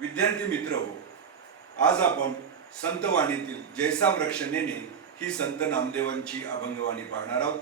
विद्यार्थी मित्र हो, आज आपण संतवाणीतील जैसा वृक्ष नेणे ही संत नामदेवांची अभंगवाणी पाहणार आहोत.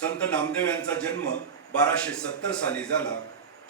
संत नामदेव यांचा जन्म 1270 साली झाला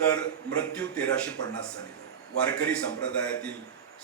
तर मृत्यू 1350 साली झाला. वारकरी संप्रदायातील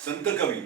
संत कवी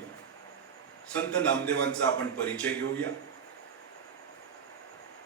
संत नामदेवांचा आपण परिचय घेऊया.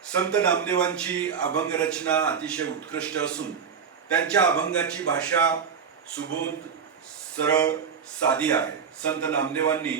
संत नामदेवांची अभंग रचना अतिशय उत्कृष्ट असून त्यांच्या अभंगाची भाषा सुबोध, सरळ, साधी आहे. संत नामदेवांनी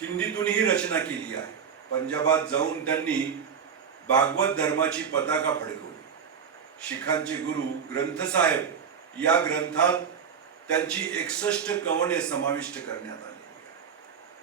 हिंदीतूनही रचना केली आहे. पंजाबात जाऊन त्यांनी भागवत धर्माची पताका फडकवली. शिखांचे गुरु ग्रंथ साहेब या ग्रंथात त्यांची 61 कवने समाविष्ट करण्यात आली.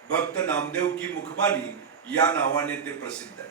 भक्त नामदेव की मुखबानी या नावाने ते प्रसिद्ध आहे.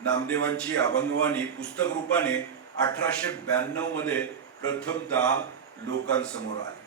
नामदेवांची अभंगवाणी पुस्तक रूपाने 1892 मध्ये प्रथमतः लोकांसमोर आली.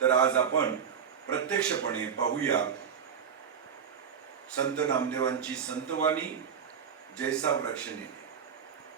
तर आज आपण प्रत्यक्षपणे पाहूया संत नामदेवांची संतवाणी जैसा वृक्ष नेणे.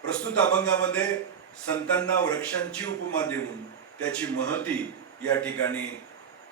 प्रस्तुत अभंगामध्ये संतांना वृक्षांची उपमा देऊन त्याची महती या ठिकाणी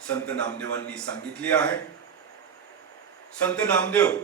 संत नामदेवांनी सांगितली आहे. संत नामदेव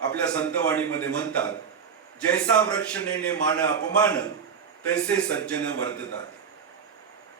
आपल्या संतवाणीमध्ये म्हणतात, जैसा वृक्ष नेणे मान अपमान तैसे सज्जन वर्ततात.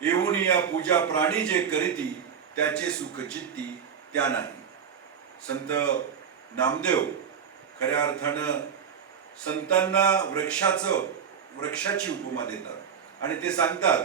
येऊन या पूजा प्राणी जे करीती त्याचे सुख चित्ती त्या नाही. संत नामदेव खऱ्या अर्थानं संतांना वृक्षाची उपमा देतात आणि ते सांगतात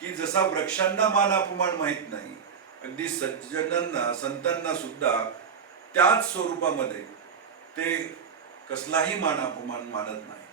की जसा वृक्षांना मान अपमान माहित नाही, अगदी सज्जनांना संतांना सुद्धा त्याच स्वरूपामध्ये ते कसलाही मान अपमान मानत नाही.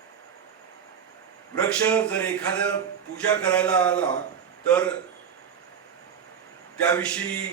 वृक्ष जर एखाद्या पूजा करायला आला तर त्याविषयी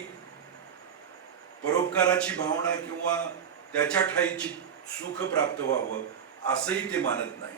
परोपकाराची भावना किंवा त्याच्या ठाईची सुख प्राप्त व्हावं असंही ते मानत नाही.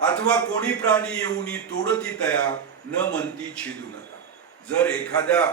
अथवा कोणी प्राणी येऊन तोडती तया न म्हणती छेदू नका. जर एखाद्या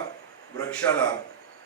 वृक्षाला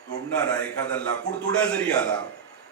तोडणारा एखादा लाकूड तोडा जरी आला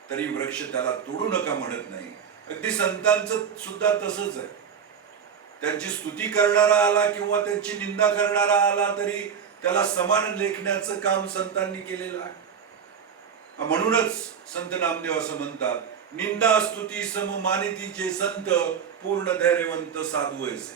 तरी वृक्ष त्याला तोडू नका म्हणत नाही. अगदी संतांचं सुद्धा तसंच आहे. त्यांची स्तुती करणारा आला किंवा त्यांची निंदा करणारा आला तरी त्याला समान लेखण्याचं काम संतांनी केलेलं आहे. म्हणूनच संत नामदेव असं म्हणतात, निंदा स्तुती सम मानितीचे संत पूर्ण धैर्यवंत साधू ऐसे.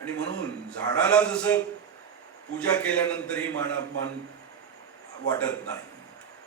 आणि म्हणून झाडाला जसं पूजा केल्यानंतरही मान अपमान वाटत नाही,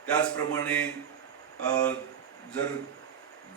त्याचप्रमाणे जर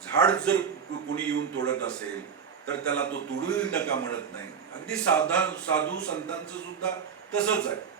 झाड जर कोणी येऊन तोडत असेल तर त्याला तो तोडू नका म्हणत नाही. अगदी साधू संतांचं सुद्धा तसंच आहे.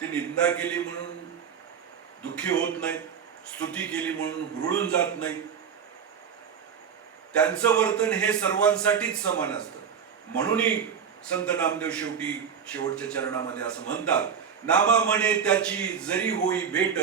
ते निंदा केली म्हणून दुःखी होत नाही, स्तुती केली म्हणून हुरळून जात नाही. त्यांचं वर्तन हे सर्वांसाठीच समान असतं. म्हणूनही संत नामदेव शेवटच्या चरणामध्ये असं म्हणतात, नामा म्हणे त्याची जरी होई भेट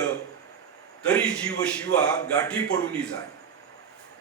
तरी जीव शिवा गाठी पडून जाय.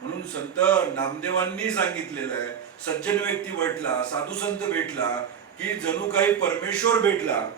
म्हणून संत नामदेवांनी सांगितलेलं आहे, सज्जन व्यक्ती भेटला, साधू संत भेटला की जणू काही परमेश्वर भेटला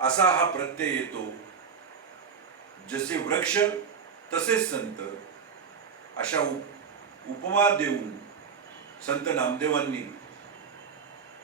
असा हा प्रत्यय येतो. जसे वृक्ष तसेच संत, अशा उपमा देऊन संत नामदेवांनी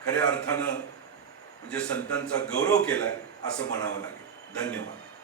खऱ्या अर्थानं म्हणजे संतांचा गौरव केलाय असं म्हणावं लागेल. धन्यवाद.